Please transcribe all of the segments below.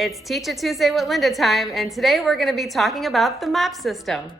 It's Teach It Tuesday with Linda time, and today we're going to be talking about the mop system.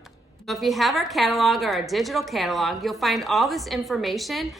So if you have our catalog or our digital catalog, you'll find all this information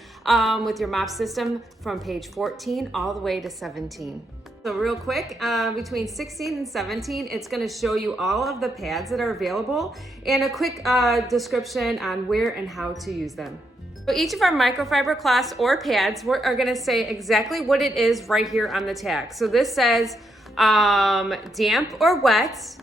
with your mop system from page 14 all the way to 17. So real quick, between 16 and 17, it's going to show you all of the pads that are available and a quick description on where and how to use them. So each of our microfiber cloths or pads are going to say exactly what it is right here on the tag. So this says damp or wet.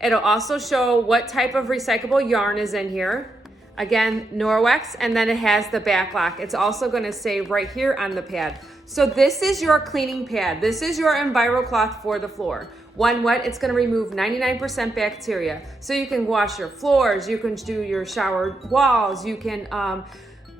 It'll also show what type of recyclable yarn is in here. Again, Norwex, and then it has the back lock. It's also going to say right here on the pad. So this is your cleaning pad. This is your EnviroCloth for the floor. When wet, it's going to remove 99% bacteria. So you can wash your floors, you can do your shower walls, you can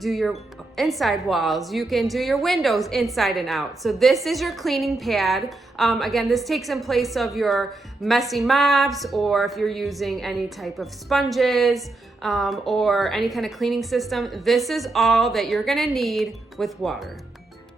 do your inside walls, you can do your windows inside and out. So this is your cleaning pad. Again, this takes in place of your messy mops, or if you're using any type of sponges or any kind of cleaning system, this is all that you're gonna need with water.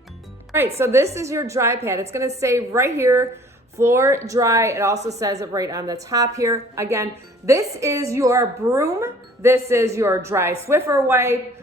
All right, so this is your dry pad. It's gonna say right here, floor dry. It also says it right on the top here. Again, this is your broom. This is your dry Swiffer wipe.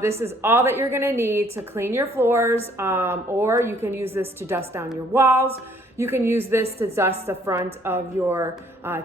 This is all that you're gonna need to clean your floors, or you can use this to dust down your walls. You can use this to dust the front of your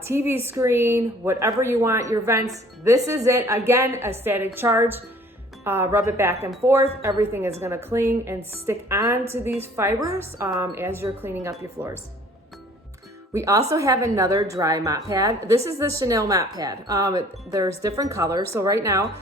TV screen, whatever you want, your vents. This is it. Again, a static charge. Rub it back and forth. Everything is gonna cling and stick onto these fibers as you're cleaning up your floors. We also have another dry mop pad. This is the Chanel mop pad. There's different colors. So right now,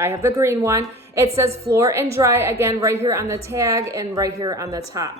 I have the green one. It says floor and dry, again, right here on the tag and right here on the top.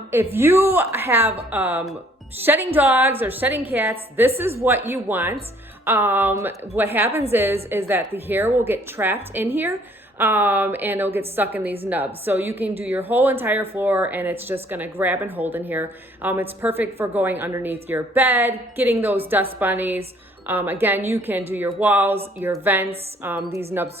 If you have shedding dogs or shedding cats, this is what you want. What happens is that the hair will get trapped in here and it'll get stuck in these nubs. So you can do your whole entire floor and it's just gonna grab and hold in here. It's perfect for going underneath your bed, getting those dust bunnies. Again, you can do your walls, your vents. These nubs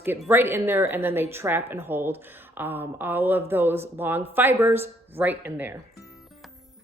get right in there and then they trap and hold all of those long fibers right in there.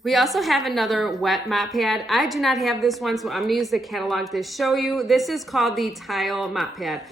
We also have another wet mop pad. I do not have this one, so I'm gonna use the catalog to show you. This is called the tile mop pad.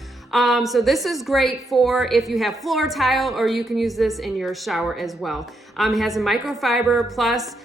So this is great for if you have floor tile, or you can use this in your shower as well. It has a microfiber plus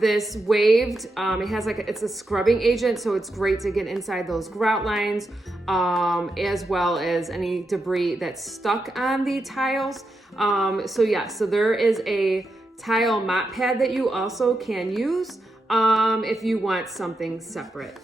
this waved, it has it's a scrubbing agent, so it's great to get inside those grout lines, as well as any debris that's stuck on the tiles. So there is a tile mop pad that you also can use if you want something separate.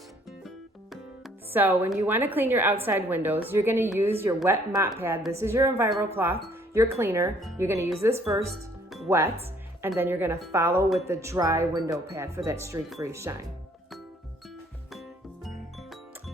So when you want to clean your outside windows, you're going to use your wet mop pad. This is your EnviroCloth, your cleaner. You're going to use this first, wet, and then you're going to follow with the dry window pad for that streak-free shine.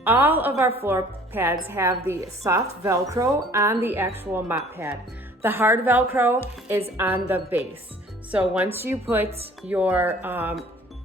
All of our floor pads have the soft Velcro on the actual mop pad. The hard Velcro is on the base. So once you put your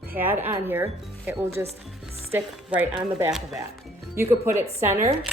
pad on here, it will just stick right on the back of that. You could put it center.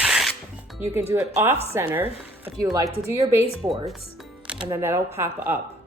You can do it off center if you like to do your baseboards, and then that'll pop up.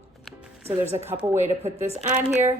So there's a couple ways to put this on here.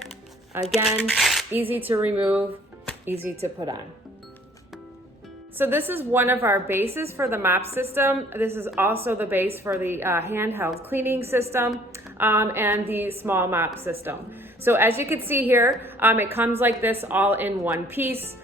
Again, easy to remove, easy to put on. So this is one of our bases for the mop system. This is also the base for the handheld cleaning system and the small mop system. So as you can see here, it comes like this all in one piece.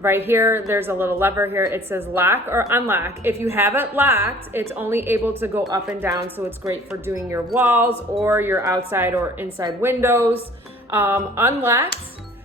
Right here, there's a little lever here. It says lock or unlock. If you have it locked, it's only able to go up and down, so it's great for doing your walls or your outside or inside windows. Unlocked,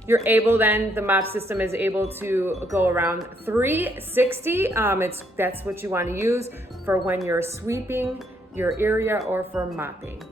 you're able then, the mop system is able to go around 360. That's what you want to use for when you're sweeping your area or for mopping.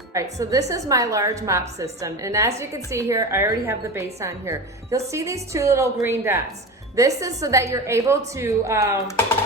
All right, so this is my large mop system, and as you can see here, I already have the base on here. You'll see these two little green dots. This is so that you're able to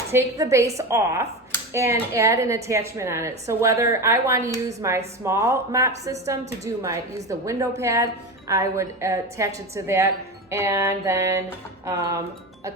take the base off and add an attachment on it. So whether I want to use my small mop system to use the window pad, I would attach it to that and then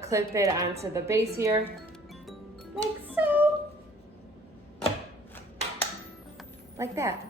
clip it onto the base here, like so, like that.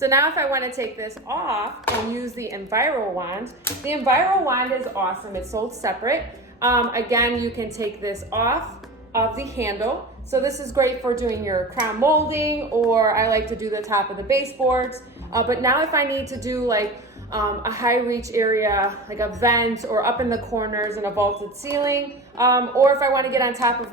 So now if I want to take this off and use the Enviro wand, the Enviro wand is awesome. It's sold separate. Again, you can take this off of the handle. So this is great for doing your crown molding, or I like to do the top of the baseboards. But now if I need to do like a high reach area, like a vent, or up in the corners in a vaulted ceiling, or if I want to get on top of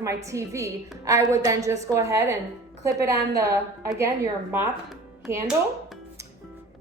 my TV, I would then just go ahead and clip it on again, your mop handle.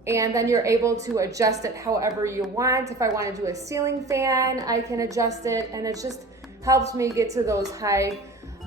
And then you're able to adjust it however you want. If I want to do a ceiling fan, I can adjust it, and it just helps me get to those high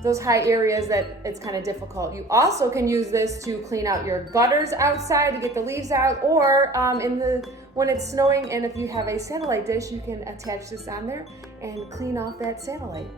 areas that it's kind of difficult. You also can use this to clean out your gutters outside to get the leaves out, or when it's snowing, and if you have a satellite dish, you can attach this on there and clean off that satellite.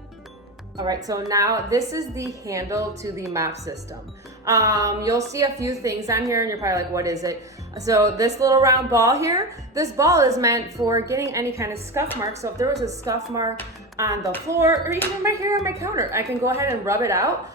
All right, so now this is the handle to the mop system. You'll see a few things on here and you're probably like, what is it? So this little round ball here, this ball is meant for getting any kind of scuff mark. So if there was a scuff mark on the floor, or even right here on my counter, I can go ahead and rub it out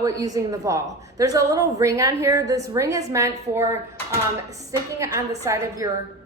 with using the ball. There's a little ring on here. This ring is meant for sticking it on the side of your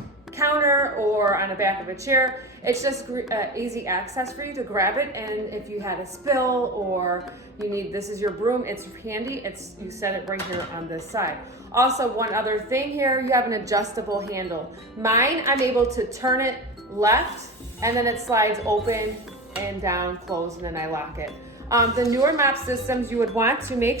counter or on the back of a chair. It's just easy access for you to grab it, and if you had a spill or this is your broom, it's handy. You set it right here on this side. Also, one other thing here, you have an adjustable handle. Mine, I'm able to turn it left, and then it slides open and down, close, and then I lock it. The newer mop systems, you would want to make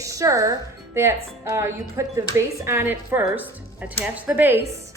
sure that you put the base on it first, attach the base,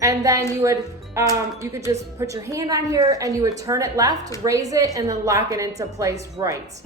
and then you could just put your hand on here and you would turn it left, raise it, and then lock it into place right.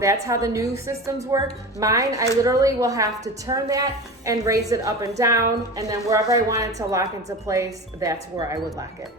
That's how the new systems work. Mine, I literally will have to turn that and raise it up and down, and then wherever I want it to lock into place, that's where I would lock it.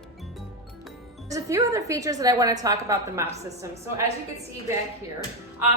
There's a few other features that I want to talk about the mop system. So as you can see back here,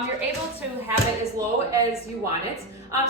you're able to have it as low as you want it.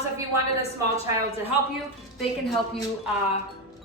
So if you wanted a small child to help you, they can help you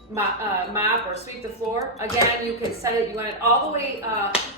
mop or sweep the floor. Again, you can set it, you want it all the way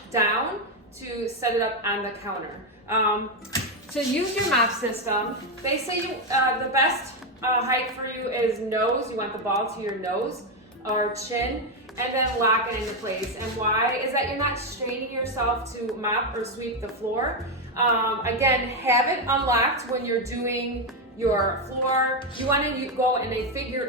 down to set it up on the counter. To use your mop system, they say the best height for you is nose. You want the ball to your nose or chin, and then lock it into place. And why is that? You're not straining yourself to mop or sweep the floor. Again, have it unlocked when you're doing your floor. You want to go in a figure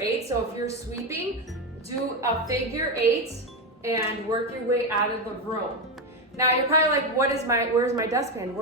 8. So if you're sweeping, do a figure 8 and work your way out of the room. Now you're probably like, where's my dustpan?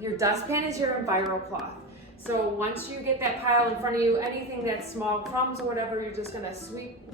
Your dustpan is your Enviro cloth. So once you get that pile in front of you, anything that's small crumbs or whatever, you're just gonna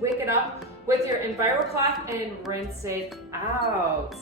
wick it up with your Enviro cloth and rinse it out.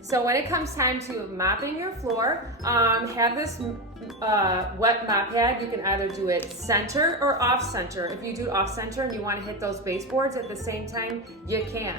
So when it comes time to mopping your floor, have this wet mop pad. You can either do it center or off center. If you do off center and you want to hit those baseboards at the same time, you can.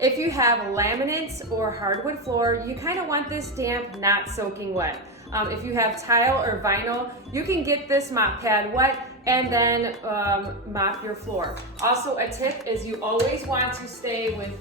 If you have laminate or hardwood floor, you kind of want this damp, not soaking wet. If you have tile or vinyl, you can get this mop pad wet and then mop your floor. Also, a tip is you always want to stay with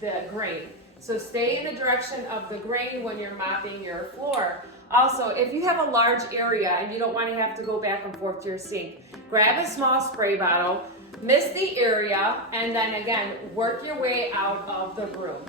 the grain. So stay in the direction of the grain when you're mopping your floor. Also, if you have a large area and you don't want to have to go back and forth to your sink, grab a small spray bottle, mist the area, and then again, work your way out of the room.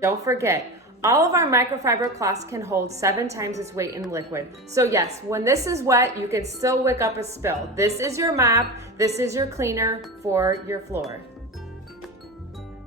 Don't forget, all of our microfiber cloths can hold 7 times its weight in liquid. So yes, when this is wet, you can still wick up a spill. This is your mop, this is your cleaner for your floor.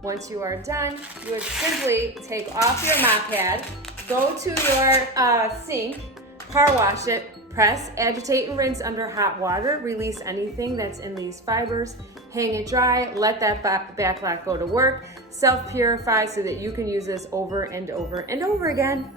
Once you are done, you would simply take off your mop pad, go to your sink, power wash it, press, agitate, and rinse under hot water, release anything that's in these fibers, hang it dry, let that backlash go to work, self-purify so that you can use this over and over and over again.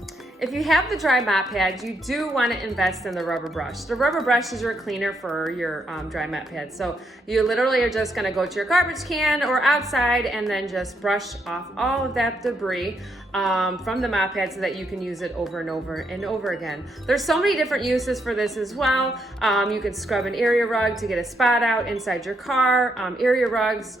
If you have the dry mop pads, you do want to invest in the rubber brush. The rubber brush is your cleaner for your dry mop pads. So you literally are just going to go to your garbage can or outside and then just brush off all of that debris from the mop pad so that you can use it over and over and over again. There's so many different uses for this as well. You can scrub an area rug to get a spot out inside your car, area rugs,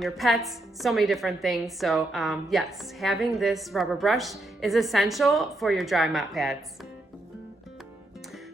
your pets, so many different things. So yes, having this rubber brush is essential for your dry mop pads.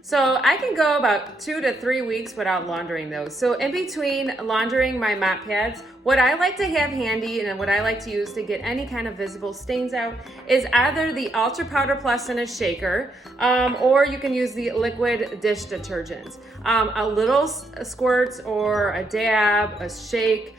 So I can go about 2 to 3 weeks without laundering those. So in between laundering my mop pads, what I like to have handy and what I like to use to get any kind of visible stains out is either the Ultra Powder Plus in a shaker, or you can use the liquid dish detergent. A little squirts or a dab, a shake,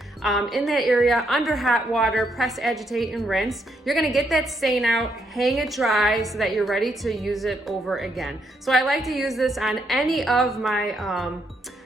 in that area under hot water, press, agitate, and rinse. You're gonna get that stain out, hang it dry so that you're ready to use it over again. So I like to use this on any of my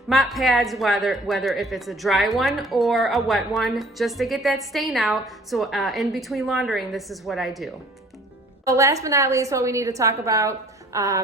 mop pads, whether if it's a dry one or a wet one, just to get that stain out. So in between laundering, this is what I do. So last but not least, what we need to talk about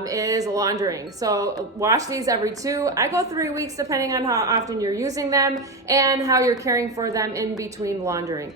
is laundering. So wash these every 2. I go 3 weeks depending on how often you're using them and how you're caring for them in between laundering.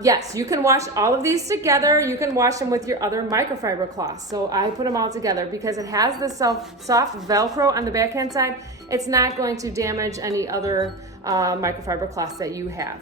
Yes, you can wash all of these together. You can wash them with your other microfiber cloths. So I put them all together because it has the soft Velcro on the backhand side. It's not going to damage any other microfiber cloths that you have.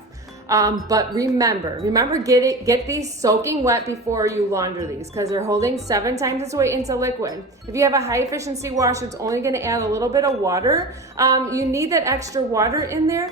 But remember, get these soaking wet before you launder these because they're holding 7 times its weight into liquid. If you have a high efficiency washer, it's only gonna add a little bit of water. You need that extra water in there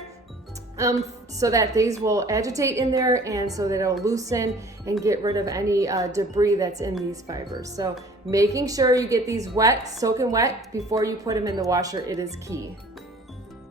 so that these will agitate in there and so that it'll loosen and get rid of any debris that's in these fibers. So making sure you get these wet, soaking wet before you put them in the washer, it is key.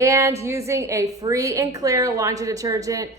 And using a free and clear laundry detergent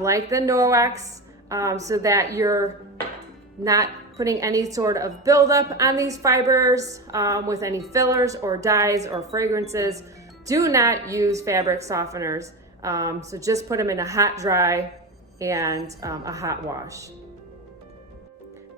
like the Norwex, so that you're not putting any sort of buildup on these fibers with any fillers or dyes or fragrances. Do not use fabric softeners. So just put them in a hot dry and a hot wash.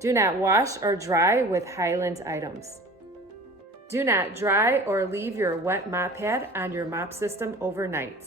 Do not wash or dry with Highland items. Do not dry or leave your wet mop pad on your mop system overnight.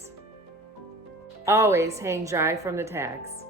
Always hang dry from the tags.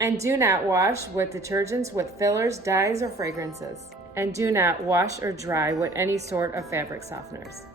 And do not wash with detergents with fillers, dyes, or fragrances. And do not wash or dry with any sort of fabric softeners.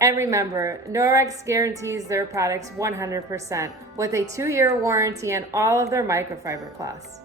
And remember, Norwex guarantees their products 100% with a 2-year warranty on all of their microfiber cloths.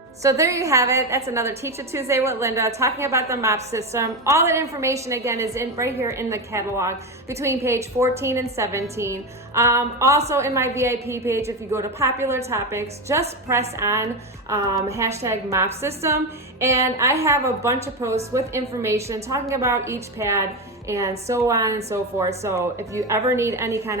So there you have it. That's another Teach It Tuesday with Linda talking about the mop system. All that information again is right here in the catalog between page 14 and 17. Also in my VIP page, if you go to popular topics, just press on hashtag mop system. And I have a bunch of posts with information talking about each pad and so on and so forth. So if you ever need any kind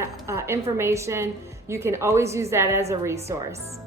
of information, you can always use that as a resource.